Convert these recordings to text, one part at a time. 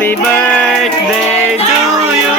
Happy birthday to you.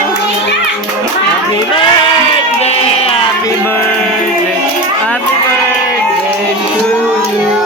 Happy birthday, happy birthday, happy birthday to you.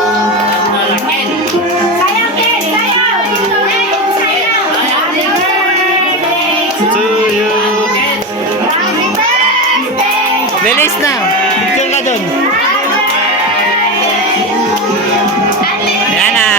Sayaw, Ken! Sayaw! Sayaw! Happy birthday To you. Happy birthday! Bilis na. Picture ka dun. Yan na.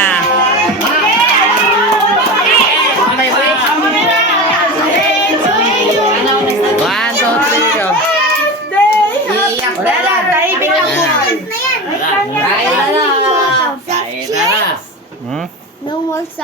One, two, three, go. Hmm?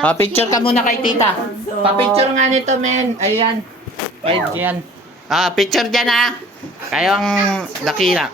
Pa-picture ka muna kay tita. Pa-picture nga nito, men. Ayan. Ayan. Picture dyan, ha. Kayong dakila.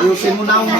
Ayusin mo na mo.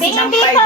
Tingin dito!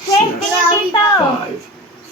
Ken, tingin dito!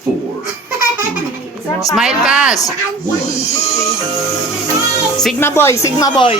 5, 4, Smile kas. Sigma boy, Sigma boy.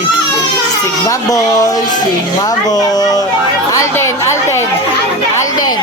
Sigma boy, Sigma boy. Alden, Alden. Alden.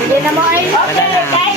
Hindi na mo ay. Okay,